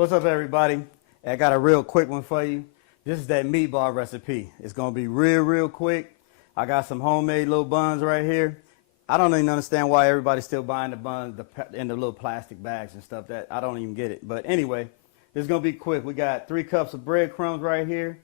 What's up, everybody? I got a real quick one for you. This is that meatball recipe. It's gonna be real quick. I got some homemade little buns right here. I don't even understand why everybody's still buying the buns in the little plastic bags and stuff. That I don't even get it. But anyway, this is gonna be quick. We got 3 cups of breadcrumbs right here.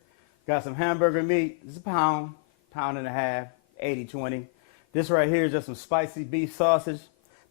Got some hamburger meat. It's a pound and a half, 80-20. This right here is just some spicy beef sausage.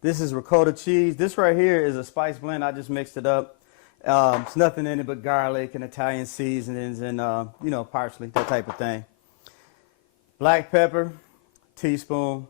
This is ricotta cheese. This right here is a spice blend. I just mixed it up. It's nothing in it but garlic and Italian seasonings and, parsley, that type of thing. Black pepper, teaspoon.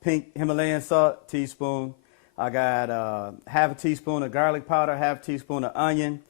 Pink Himalayan salt, teaspoon. I got half a teaspoon of garlic powder, half a teaspoon of onion,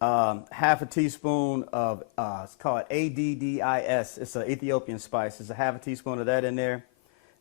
half a teaspoon of, it's called ADDIS. It's an Ethiopian spice. There's a half a teaspoon of that in there.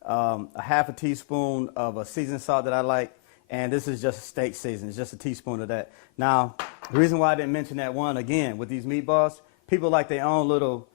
A half a teaspoon of a seasoned salt that I like. And this is just steak seasoning. It's just a teaspoon of that. Now, the reason why I didn't mention that one, again, with these meatballs, people like their own little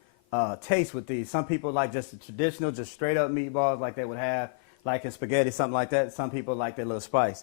taste with these. Some people like just the traditional, just straight up meatballs like they would have, like in spaghetti, something like that. Some people like their little spice.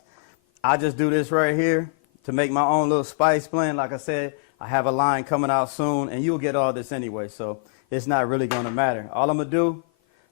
I just do this right here to make my own little spice blend. Like I said, I have a line coming out soon, and you'll get all this anyway, so it's not really going to matter. All I'm going to do,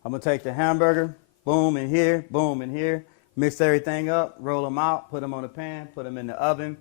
I'm going to take the hamburger, boom in here, mix everything up, roll them out, put them on the pan, put them in the oven,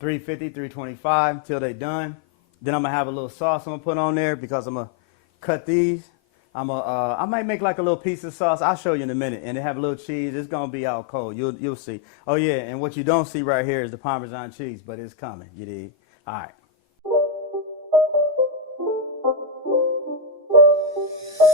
350, 325 till they're done. Then I'm going to have a little sauce I'm going to put on there because I'm going to cut these. I might make like a little piece of sauce. I'll show you in a minute. And they have a little cheese. It's going to be out cold. You'll see. Oh, yeah, and what you don't see right here is the Parmesan cheese, but it's coming. You dig? All right.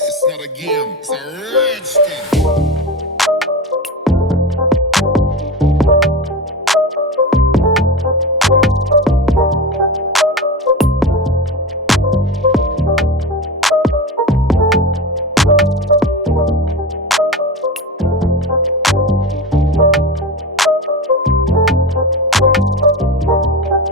It's not a game, it's a rich thing.